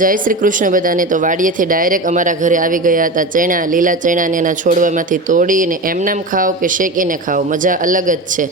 જય શ્રી કૃષ્ણ બધાને। તો વાડીએથી ડાયરેક્ટ અમારા ઘરે આવી ગયા હતા ચણા, લીલા ચણાને એના છોડવામાંથી તોડીને એમનામ ખાઓ કે શેકીને ખાઓ, મજા અલગ જ છે।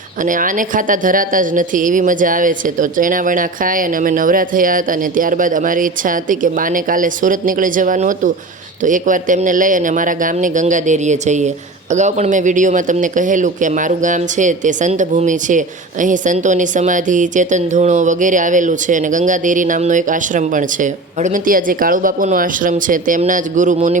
અને આને ખાતા ધરાતા જ નથી, એવી મજા આવે છે। તો ચણા વણા ખાય અને અમે નવરા થયા હતા અને ત્યારબાદ અમારી ઈચ્છા હતી કે બાને કાલે સુરત નીકળી જવાનું હતું, તો એકવાર તેમને લઈ અને મારા ગામની ગંગા દેરીએ જઈએ। અગાઉ પણ મેં વિડીયોમાં તમને કહેલું કે મારું ગામ છે તે સંત ભૂમિ છે, અહીં સંતોની સમાધિ, ચેતન ધૂણો વગેરે આવેલું છે અને ગંગા દેરી નામનો એક આશ્રમ પણ છે। હળમતિયા જે કાળુ બાપુનો આશ્રમ છે તેમના જ ગુરુ મુનિ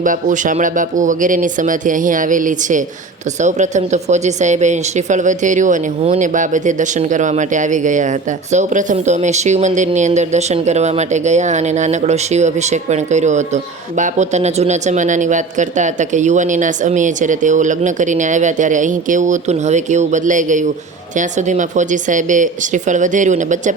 બાપુ, શામળા બાપુ વગેરેની સમાધિ અહીં આવેલી છે। તો સૌપ્રથમ તો ફોજી સાહેબે અહીં શ્રીફળ વધેર્યું અને હું ને બા બધે દર્શન કરવા માટે આવી ગયા હતા। સૌપ્રથમ તો અમે શિવ મંદિરની અંદર દર્શન કરવા માટે ગયા અને નાનકડો શિવ અભિષેક પણ કર્યો હતો। બા પોતાના જૂના જમાનાની વાત કરતા હતા કે યુવાનીના સમયે જ્યારે તેઓ લગ્ન કરીને આવ્યા ત્યારે અહીં કેવું હતું ને હવે કેવું બદલાઈ ગયું। ત્યાં સુધીમાં ફોજી સાહેબે શ્રીફળ વધેર્યું અને બચ્ચા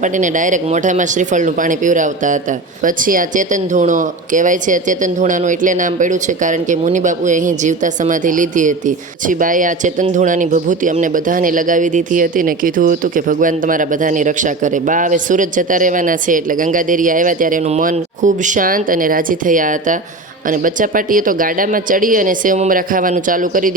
પાટીને ડાયરેક્ટ મોઢામાં શ્રીફળનું પાણી પીવડાવતા હતા। પછી આ ચેતન ધૂણો કહેવાય છે, ચેતન ધૂણાનું એટલે નામ પડ્યું છે કારણ કે મુનિ બાપુએ અહીં જીવતા સમાધિ લીધી હતી। પછી બાએ આ ચેતન ધૂણાની ભભૂતિ અમને બધાને લગાવી દીધી હતી ને કીધું હતું કે ભગવાન તમારા બધાની રક્ષા કરે। બા હવે સુરત જતા રહેવાના છે એટલે ગંગાદેરી આવ્યા ત્યારે એનું મન ખૂબ શાંત અને રાજી થયા હતા। અને બચ્ચા પાટીએ તો ગાડામાં ચડી અને સેવ મમરા ખાવાનું ચાલુ કરી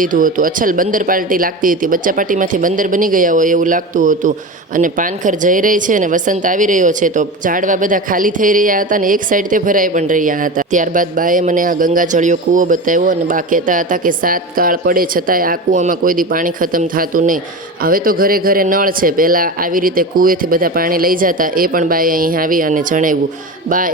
દીધું હતું। અછલ બંદર પાર્ટી લાગતી હતી, બચ્ચા પાટીમાંથી બંદર બની ગયા હોય એવું લાગતું હતું। અને પાનખર જઈ રહી છે અને વસંત આવી રહ્યો છે તો ઝાડવા બધા ખાલી થઈ રહ્યા હતા અને એક સાઈડ તે ભરાઈ પણ રહ્યા હતા। ત્યારબાદ બાએ મને આ ગંગા જળિયો કૂવો બતાવ્યો અને બા કહેતા હતા કે 7 કાળ પડે છતાંય આ કૂવામાં કોઈ દી પાણી ખતમ થતું નહીં। હવે તો ઘરે ઘરે નળ છે, પહેલાં આવી રીતે કૂવેથી બધા પાણી લઈ જતા, એ પણ બાએ અહીં આવી અને જણાવ્યું। બા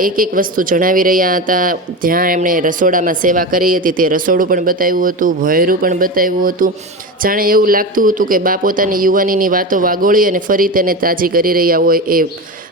એક એક વસ્તુ જણાવી રહ્યા હતા। જ્યાં એમણે રસોડામાં સેવા કરી હતી તે રસોડું પણ બતાવ્યું હતું, ભોયરું પણ બતાવ્યું હતું। જાણે એવું લાગતું હતું કે બા પોતાની યુવાનીની વાતો વાગોળી અને ફરી તેને તાજી કરી રહ્યા હોય એ।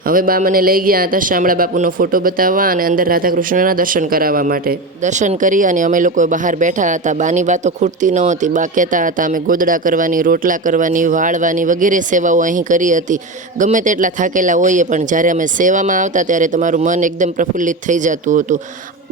હવે બા મને લઈ ગયા હતા શામળા બાપુનો ફોટો બતાવવા અને અંદર રાધાકૃષ્ણના દર્શન કરાવવા માટે। દર્શન કરી અને અમે લોકો બહાર બેઠા હતા। બાની વાતો ખૂટતી નહોતી। બા કહેતા હતા અમે ગોદડા કરવાની, રોટલા કરવાની, વાળવાની વગેરે સેવાઓ અહીં કરી હતી। ગમે તેટલા થાકેલા હોઈએ પણ જ્યારે અમે સેવામાં આવતા ત્યારે તમારું મન એકદમ પ્રફુલ્લિત થઈ જતું હતું।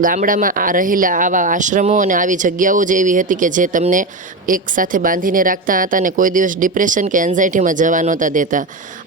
ગામડામાં આ રહેલા આવા આશ્રમો અને આવી જગ્યાઓ જ એવી હતી કે જે તમને એક સાથે બાંધીને રાખતા હતા અને કોઈ દિવસ ડિપ્રેશન કે એન્ઝાયટીમાં જવા નહોતા દેતા।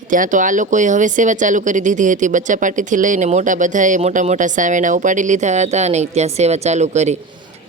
ત્યાં તો આ લોકોએ હવે સેવા ચાલુ કરી દીધી હતી। બચ્ચા પાટીથી લઈને મોટા બધાએ મોટા મોટા સાવેણા ઉપાડી લીધા હતા અને ત્યાં સેવા ચાલુ કરી।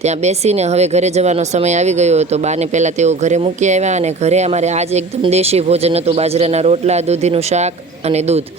ત્યાં બેસીને હવે ઘરે જવાનો સમય આવી ગયો હતો। બાને પહેલાં તેઓ ઘરે મૂકી આવ્યા અને ઘરે અમારે આજ એકદમ દેશી ભોજન હતું, બાજરાના રોટલા, દૂધીનું શાક અને દૂધ।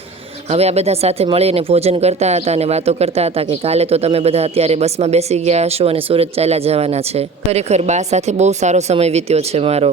હવે આ બધા સાથે મળીને ભોજન કરતા હતા અને વાતો કરતા હતા કે કાલે તો તમે બધા અત્યારે બસમાં બેસી ગયા હશો અને સુરત ચાલ્યા જવાના છે। ખરેખર બા સાથે બહુ સારો સમય વીત્યો છે મારો।